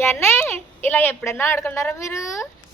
ఇవన్నీ ఇలా ఎప్పుడన్నా ఆడుకున్నారా మీరు?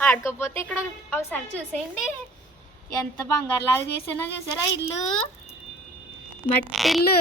ఆడుకోకపోతే ఇక్కడ ఒకసారి చూసేయండి. ఎంత బంగారులాగా చేసానో చూసారా ఇల్లు, మట్టిల్లు.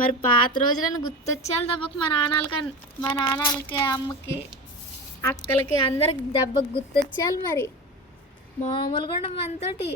మరి పాత రోజులను గుర్తొచ్చేయాలి దెబ్బకి మా నాన్నలకి అమ్మకి అక్కలకి అందరికి దెబ్బకి గుర్తొచ్చేయాలి. మరి మామూలుగా ఉండం మనతోటి.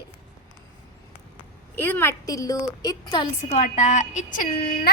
ఇది మట్టిల్లు, ఇది తులసికోట, ఇది చిన్న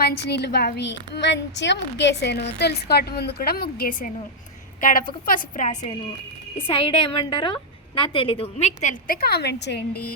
మంచినీళ్ళు బావి. మంచిగా ముగ్గేసాను. తులసికోట ముందు కూడా ముగ్గేసాను. గడపకు పసుపు రాసాను. ఈ సైడ్ ఏమంటారో నాకు తెలీదు, మీకు తెలిస్తే కామెంట్ చేయండి.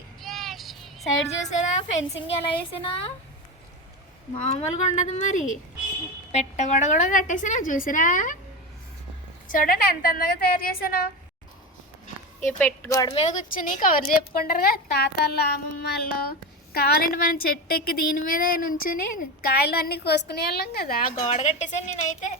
సైడ్ చూసారా ఫెన్సింగ్ ఎలా వేసానా? మామూలుగా ఉండదు. మరి పెట్టగొడ కూడా కట్టేసాను చూసారా? చూడండి ఎంత అందంగా తయారు చేశాను. ఈ పెట్టుగోడ మీద కూర్చొని కవర్లు చెప్పుకుంటారు కదా తాతల్లో అమ్మమ్మల్లో. కావాలంటే మనం చెట్టు ఎక్కి దీని మీద నుంచుని కాయలు అన్నీ కోసుకునే వాళ్ళం కదా. గోడ కట్టేసాను నేనైతే.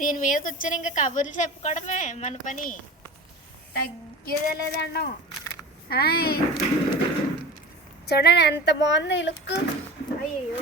దీని మీద కూర్చొని ఇంకా కబుర్లు చెప్పుకోవడమే మన పని. తగ్గేదే లేదన్నాం. హాయ్ చూడండి ఎంత బాగుంది ఈ లుక్. అయ్యో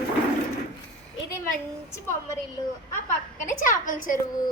ఇది మంచి బొమ్మరిల్లు. ఆ పక్కనే చేపల చెరువు.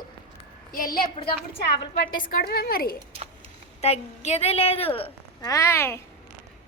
వెళ్ళి ఎప్పటికప్పుడు చేపలు పట్టేసుకోవడమే. మరి తగ్గేదే లేదు. హాయ్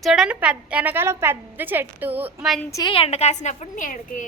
చూడండి వెనకాల పెద్ద చెట్టు. మంచిగా ఎండ కాసినప్పుడు నీడకి,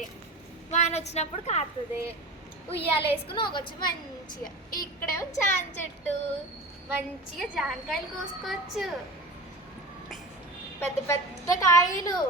వాన వచ్చినప్పుడు కాస్తుంది. ఉయ్యాలు వేసుకుని ఒకవచ్చు మంచిగా. ఇక్కడేమో జాన్ చెట్టు. మంచిగా జానకాయలు కోసుకోవచ్చు. పెద్ద పెద్ద కాయలు,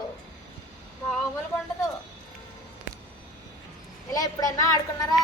మామూలుగా ఉండదు. ఇలా ఎప్పుడన్నా ఆడుకున్నారా?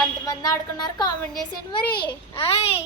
ఎంతమంది ఆడుకున్నారో కామెంట్ చేసేయండి మరి. హాయ్.